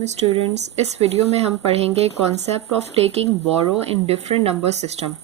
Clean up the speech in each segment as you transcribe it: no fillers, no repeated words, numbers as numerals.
वालेकुम स्टूडेंट्स, इस वीडियो में हम पढ़ेंगे concept of taking borrow in different number system.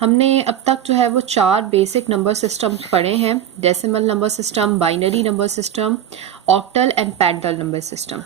हमने अब तक जो है वो 4 बेसिक नंबर सिस्टम पढ़े हैं: decimal number system, binary number system, octal and pental number system.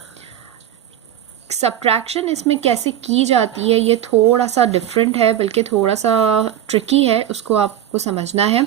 Subtraction इसमें कैसे की जाती है ये थोड़ा सा डिफरेंट है, बल्कि थोड़ा सा ट्रिकी है, उसको आपको समझना है।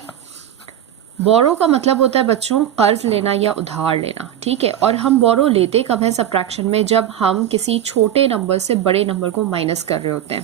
बोरो का मतलब होता है बच्चों कर्ज लेना या उधार लेना, ठीक है। और हम बोरो लेते कब हैं सब्ट्रैक्शन में? जब हम किसी छोटे नंबर से बड़े नंबर को माइनस कर रहे होते हैं।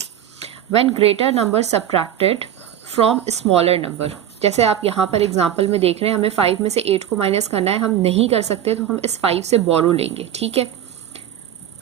When greater number subtracted from smaller number. जैसे आप यहाँ पर एग्जांपल में देख रहे हैं, हमें 5 में से 8 को माइनस करना है, हम नहीं कर सकते तो हम इस 5 से बोरो लेंगे, ठीक है,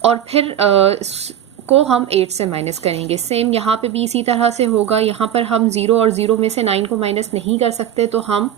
और फिर को हम 8 से माइनस करेंगे। सेम यहाँ पे भी इसी तरह से होगा। यहाँ पर हम 0 और 0 में से 9 को माइनस नहीं कर सकते तो हम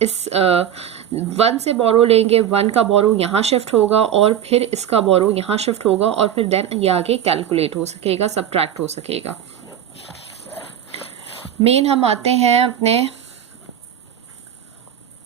इस 1 से बोरो लेंगे। 1 का बोरो यहाँ शिफ्ट होगा और फिर इसका बोरो यहाँ शिफ्ट होगा और फिर देन ये आगे कैलकुलेट हो सकेगा, सब्ट्रैक्ट हो सकेगा। मेन हम आते हैं अपने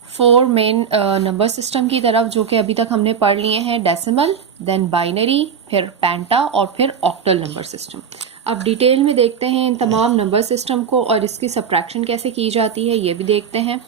4 मेन नंबर सिस्टम की तरफ, जो कि अभी तक हमने पढ़ लिए हैं: डेसिमल, देन बाइनरी, फिर पेंटा और फिर ऑक्टल नंबर सिस्टम। अब डिटेल में देखते हैं इन तमाम नंबर सिस्टम को और इसकी सब्ट्रैक्शन कैसे की जाती है ये भी देखते हैं।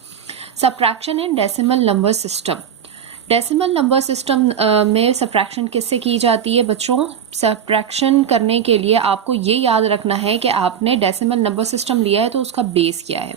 Subtraction in decimal number system. Decimal number system में सब्ट्रैक्शन किससे की जाती है बच्चों? सब्ट्रैक्शन करने के लिए आपको ये याद रखना है कि आपने डेसिमल नंबर सिस्टम लिया है तो उसका बेस क्या है।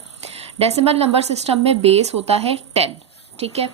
डेसिमल नंबर सिस्टम में बेस होता है 10, ठीक है।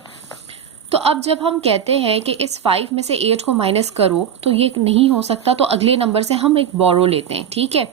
तो अब जब हम कहते हैं कि इस 5 में से 8 को माइनस करो तो ये नहीं हो सकता, तो अगले नंबर से हम एक बोरो लेते हैं, ठीक है।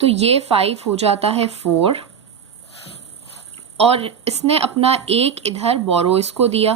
तो ये 5 हो जाता है 4 और इसने अपना एक इधर बोरो इसको दिया।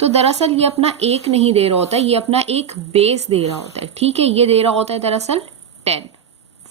तो दरअसल ये अपना एक नहीं दे रहा होता है, ये अपना एक बेस दे रहा होता है, ठीक है। ये दे रहा होता है दरअसल 10,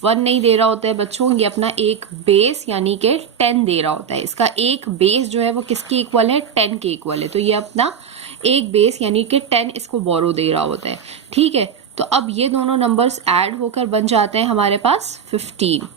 1 नहीं दे रहा होता है बच्चों, ये अपना एक बेस यानी कि 10 दे रहा होता है। इसका एक बेस जो है वो किसके इक्वल है? 10 के इक्वल है। तो ये अपना एक बेस यानी कि 10 इसको बोरो दे रहा होता है, ठीक है। तो अब ये दोनों नंबर्स ऐड होकर बन जाते हैं हमारे पास 15।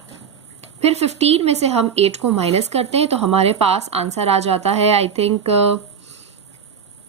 फिर 15 में से हम 8 को माइनस करते हैं तो हमारे पास आंसर आ जाता है आई थिंक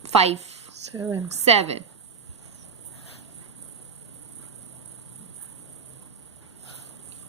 7।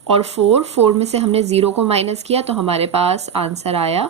और 4 में से हमने 0 को माइनस किया तो हमारे पास आंसर आया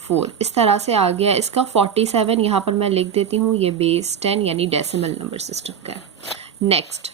4। इस तरह से आ गया इसका 47। यहाँ पर मैं लिख देती हूँ, ये बेस 10 यानी डेसिमल नंबर सिस्टम का। नेक्स्ट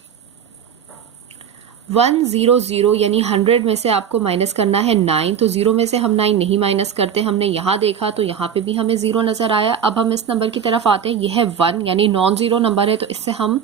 100 यानी 100 में से आपको माइनस करना है 9। तो 0 में से हम 9 नहीं माइनस करते, हमने यहाँ देखा तो यहाँ पे भी हमें 0 नज़र आया। अब हम इस नंबर की तरफ आते हैं, यह है 1 यानी नॉन ज़ीरो नंबर है, तो इससे हम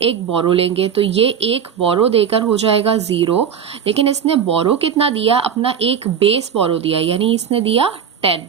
एक बोरो लेंगे। तो ये एक बोरो देकर हो जाएगा 0, लेकिन इसने बोरो कितना दिया? अपना एक बेस बोरो दिया, यानी इसने दिया 10,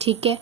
ठीक है।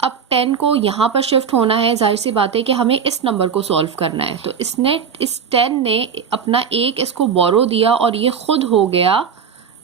अब 10 को यहाँ पर शिफ्ट होना है, जाहिर सी बात है कि हमें इस नंबर को सॉल्व करना है। तो इसने इस 10 ने अपना एक इसको बोरो दिया और ये खुद हो गया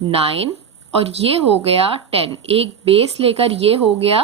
9 और ये हो गया 10, एक बेस लेकर ये हो गया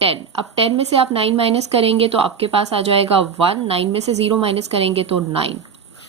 10। अब 10 में से आप 9 माइनस करेंगे तो आपके पास आ जाएगा 1। 9 में से 0 माइनस करेंगे तो 9।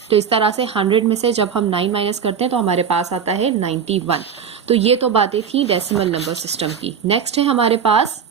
तो इस तरह से 100 में से जब हम 9 माइनस करते हैं तो हमारे पास आता है 91। तो ये तो बातें थी डेसिमल नंबर सिस्टम की। नेक्स्ट है हमारे पास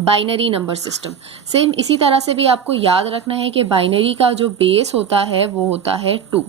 बाइनरी नंबर सिस्टम। सेम इसी तरह से भी आपको याद रखना है कि बाइनरी का जो बेस होता है वो होता है 2,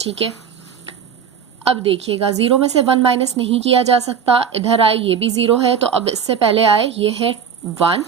ठीक है। अब देखिएगा 0 में से 1 माइनस नहीं किया जा सकता, इधर आए ये भी 0 है, तो अब इससे पहले आए ये है 1,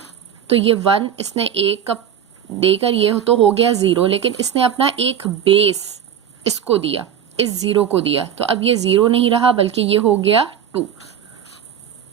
तो ये 1 इसने एक का देकर ये तो हो गया 0, लेकिन इसने अपना एक बेस इसको दिया, इस 0 को दिया, तो अब ये 0 नहीं रहा बल्कि ये हो गया 2।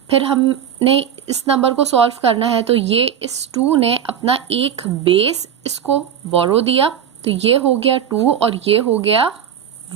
फिर हमने इस नंबर को सॉल्व करना है, तो ये इस 2 ने अपना एक बेस इसको बोरो दिया, तो ये हो गया 2 और ये हो गया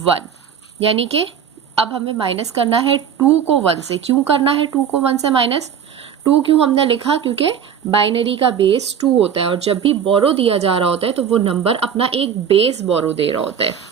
1, यानी कि अब हमें माइनस करना है 2 को 1 से। क्यों करना है 2 को 1 से माइनस? 2 क्यों हमने लिखा? क्योंकि बाइनरी का बेस 2 होता है और जब भी बोरो दिया जा रहा होता है तो वो नंबर अपना एक बेस बोरो दे रहा होता है।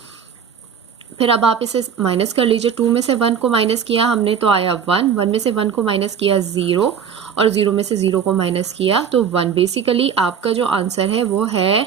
फिर अब आप इसे माइनस कर लीजिए। 2 में से 1 को माइनस किया हमने तो आया 1, 1 में से 1 को माइनस किया 0 और 0 में से 0 को माइनस किया तो 1। बेसिकली आपका जो आंसर है वो है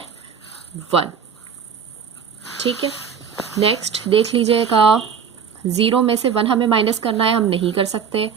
1, ठीक है। नेक्स्ट देख लीजिएगा, 0 में से 1 हमें माइनस करना है, हम नहीं कर सकते,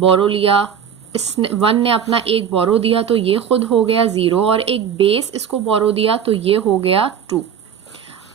बोरो लिया इसने 1 ने अपना एक बोरो दिया तो ये खुद हो गया 0 और एक बेस इसको बोरो दिया तो ये हो गया 2।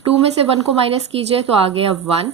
2 में से 1 को माइनस कीजिए तो आ गया 1।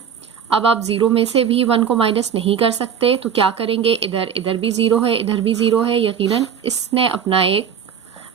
अब आप 0 में से भी 1 को माइनस नहीं कर सकते तो क्या करेंगे, इधर भी 0 है, इधर भी 0 है, यकीनन इसने अपना एक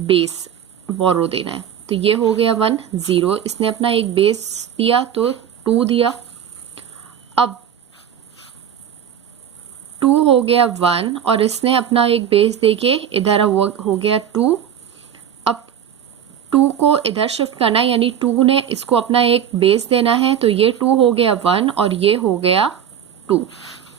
बेस बोरो देना है तो ये हो गया 1 0। इसने अपना एक बेस दिया तो 2 दिया। अब 2 हो गया 1 और इसने अपना एक बेस देके इधर हो गया 2। अब 2 को इधर शिफ्ट करना है यानी 2 ने इसको अपना एक बेस देना है तो ये 2 हो गया 1 और ये हो गया 2।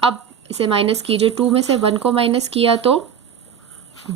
अब इसे माइनस कीजिए, 2 में से 1 को माइनस किया तो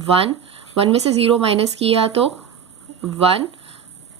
1, 1 में से 0 माइनस किया तो 1,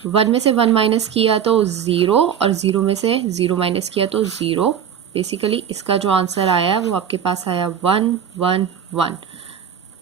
1 में से 1 माइनस किया तो 0 और 0 में से 0 माइनस किया तो 0। बेसिकली इसका जो आंसर आया वो आपके पास आया 1 1 1।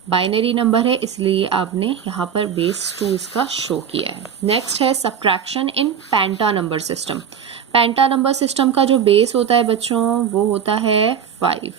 बाइनरी नंबर है इसलिए आपने यहाँ पर बेस 2 इसका शो किया है। नेक्स्ट है सब्ट्रैक्शन इन पेंटा नंबर सिस्टम। पेंटा नंबर सिस्टम का जो बेस होता है बच्चों वो होता है 5।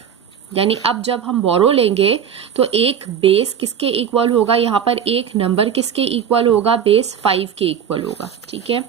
यानी अब जब हम बोरो लेंगे तो एक बेस किसके इक्वल होगा, यहाँ पर एक नंबर किसके इक्वल होगा, बेस 5 के इक्वल होगा। ठीक है,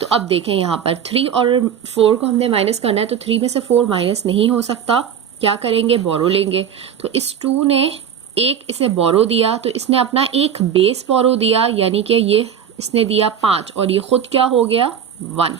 तो अब देखें यहाँ पर 3 और 4 को हमने माइनस करना है तो 3 में से 4 माइनस नहीं हो सकता। क्या करेंगे, बोरो लेंगे। तो इस 2 ने एक इसे बोरो दिया तो इसने अपना एक बेस बोरो दिया यानी कि ये इसने दिया 5 और ये खुद क्या हो गया 1।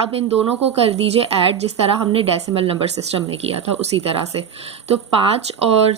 अब इन दोनों को कर दीजिए ऐड जिस तरह हमने डेसिमल नंबर सिस्टम में किया था उसी तरह से। तो 5 और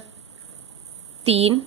3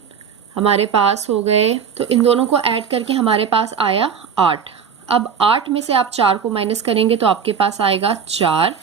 हमारे पास हो गए तो इन दोनों को ऐड करके हमारे पास आया 8। अब 8 में से आप 4 को माइनस करेंगे तो आपके पास आएगा 4।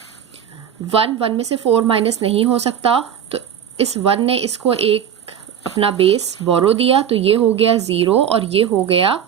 1 में से 4 माइनस नहीं हो सकता तो इस 1 ने इसको एक अपना बेस बोरो दिया तो ये हो गया 0 और ये हो गया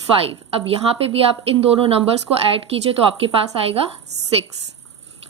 5। अब यहाँ पे भी आप इन दोनों नंबर्स को ऐड कीजिए तो आपके पास आएगा 6।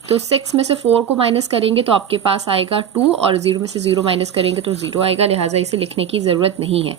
तो 6 में से 4 को माइनस करेंगे तो आपके पास आएगा 2 और 0 में से 0 माइनस करेंगे तो 0 आएगा, लिहाजा इसे लिखने की ज़रूरत नहीं है।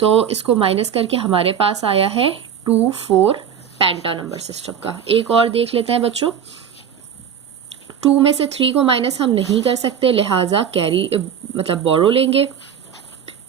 तो इसको माइनस करके हमारे पास आया है 2 4 पेंटा नंबर सिस्टम का। एक और देख लेते हैं बच्चों। 2 में से 3 को माइनस हम नहीं कर सकते लिहाजा कैरी मतलब बोरो लेंगे।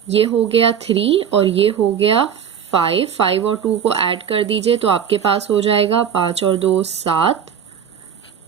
ये हो गया 3 और ये हो गया 5। 5 और 2 को ऐड कर दीजिए तो आपके पास हो जाएगा 5 और 2 7।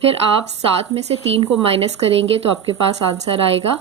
फिर आप 7 में से 3 को माइनस करेंगे तो आपके पास आंसर आएगा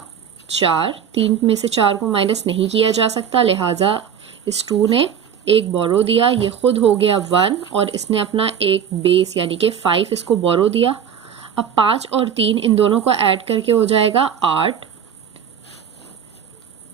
4। 3 में से 4 को माइनस नहीं किया जा सकता लिहाजा इस 2 ने एक बोरो दिया, ये खुद हो गया 1 और इसने अपना एक बेस यानी कि 5 इसको बोरो दिया। अब 5 और 3 इन दोनों को ऐड करके हो जाएगा 8।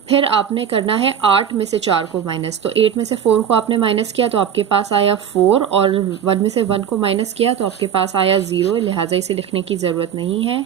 फिर आपने करना है 8 में से 4 को माइनस, तो 8 में से 4 को आपने माइनस किया तो आपके पास आया 4 और 1 में से 1 को माइनस किया तो आपके पास आया 0, लिहाजा इसे लिखने की ज़रूरत नहीं है।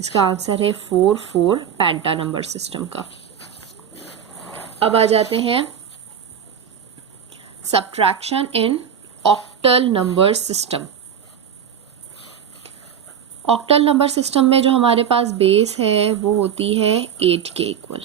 इसका आंसर है 4 4 पेंटा नंबर सिस्टम का। अब आ जाते हैं subtraction in octal number system. Octal number system में जो हमारे पास बेस है वो होती है 8 के इक्वल।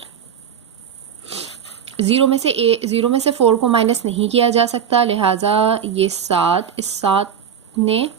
0 में से 4 को माइनस नहीं किया जा सकता लिहाजा ये 7, इस 7 ने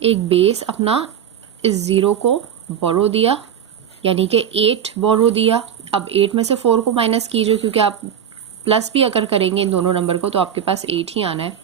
एक बेस अपना इस 0 को बोरो दिया यानी कि 8 बोरो दिया। अब 8 में से 4 को माइनस कीजिए क्योंकि आप प्लस भी अगर करेंगे इन दोनों नंबर को तो आपके पास 8 ही आना है।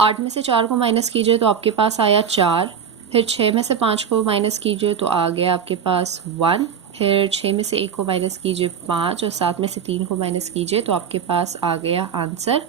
8 में से 4 को माइनस कीजिए तो आपके पास आया 4। फिर 6 में से 5 को माइनस कीजिए तो आ गया आपके पास 1। फिर 6 में से 1 को माइनस कीजिए 5 और 7 में से 3 को माइनस कीजिए तो आपके पास आ गया आंसर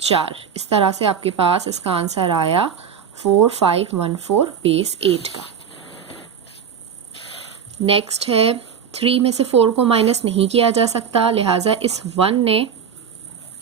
4। इस तरह से आपके पास इसका आंसर आया 4514 बेस 8 का। नेक्स्ट है 3 में से 4 को माइनस नहीं किया जा सकता लिहाजा इस 1 ने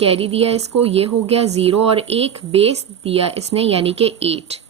कैरी दिया इसको, ये हो गया 0 और एक बेस दिया इसने यानी कि 8।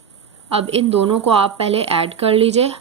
अब इन दोनों को आप पहले ऐड कर लीजिए।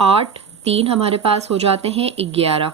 8 3 हमारे पास हो जाते हैं 11।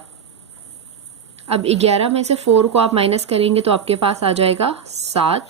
अब 11 में से 4 को आप माइनस करेंगे तो आपके पास आ जाएगा 7।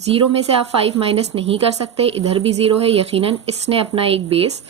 0 में से आप 5 माइनस नहीं कर सकते, इधर भी 0 है, यकीनन इसने अपना एक बेस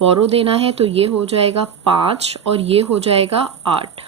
बोरो देना है तो ये हो जाएगा 5 और ये हो जाएगा 8।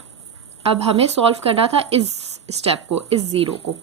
अब हमें सॉल्व करना था इस स्टेप को, इस 0 को,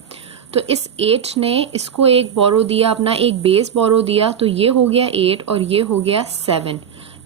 तो इस 8 ने इसको एक बोरो दिया, अपना एक बेस बोरो दिया तो ये हो गया 8 और ये हो गया 7।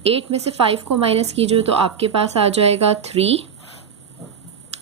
8 में से 5 को माइनस कीजिए तो आपके पास आ जाएगा 3।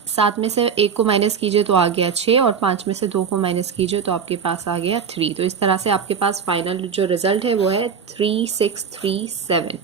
7 में से 1 को माइनस कीजिए तो आ गया 6 और 5 में से 2 को माइनस कीजिए तो आपके पास आ गया 3। तो इस तरह से आपके पास फाइनल जो रिजल्ट है वो है 3637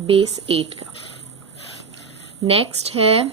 बेस 8 का। नेक्स्ट है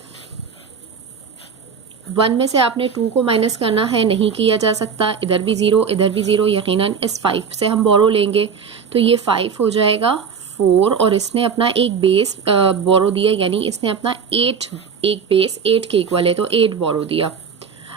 1 में से आपने 2 को माइनस करना है, नहीं किया जा सकता। इधर भी 0 इधर भी 0, यकीनन इस 5 से हम बोरो लेंगे तो ये 5 हो जाएगा 4 और इसने अपना एक बेस बोरो दिया, यानी इसने अपना 8 एक बेस 8 के इक्वल है तो 8 बोरो दिया।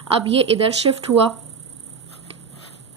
अब ये इधर शिफ्ट हुआ,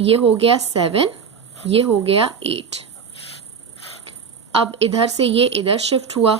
ये हो गया 7, ये हो गया 8। अब इधर से ये इधर शिफ्ट हुआ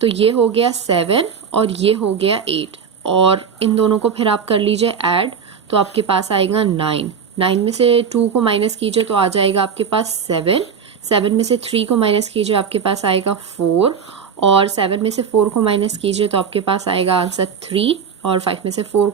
तो ये हो गया 7 और ये हो गया 8 और इन दोनों को फिर आप कर लीजिए ऐड तो आपके पास आएगा 9। 9 में से 2 को माइनस कीजिए तो आ जाएगा आपके पास 7। 7 में से 3 को माइनस कीजिए आपके पास आएगा 4 और 7 में से 4 को माइनस कीजिए तो आपके पास आएगा आंसर 3 और 5 में से 4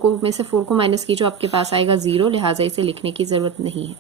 को माइनस कीजिए आपके पास आएगा 0, लिहाजा इसे लिखने की ज़रूरत नहीं है।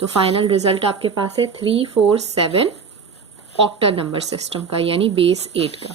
तो फाइनल रिजल्ट आपके पास है 347 ऑक्टल नंबर सिस्टम का, यानी बेस 8 का।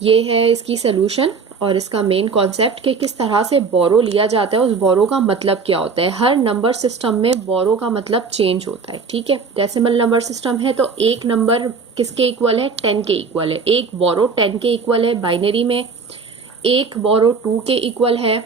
ये है इसकी सोल्यूशन और इसका मेन कॉन्सेप्ट कि किस तरह से बोरो लिया जाता है, उस बोरो का मतलब क्या होता है। हर नंबर सिस्टम में बोरो का मतलब चेंज होता है, ठीक है। डेसिमल नंबर सिस्टम है तो एक नंबर किसके इक्वल है, 10 के इक्वल है। एक बोरो 10 के इक्वल है बाइनरी में, एक बोरो 2 के इक्वल है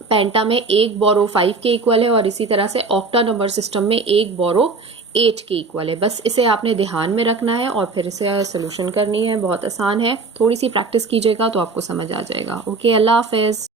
पेंटा में, एक बोरो 5 के इक्वल है और इसी तरह से ऑक्टा नंबर सिस्टम में एक बोरो 8 के इक्वल है। बस इसे आपने ध्यान में रखना है और फिर इसे सोल्यूशन करनी है। बहुत आसान है, थोड़ी सी प्रैक्टिस कीजिएगा तो आपको समझ आ जाएगा। ओके, अल्लाह हाफिज़।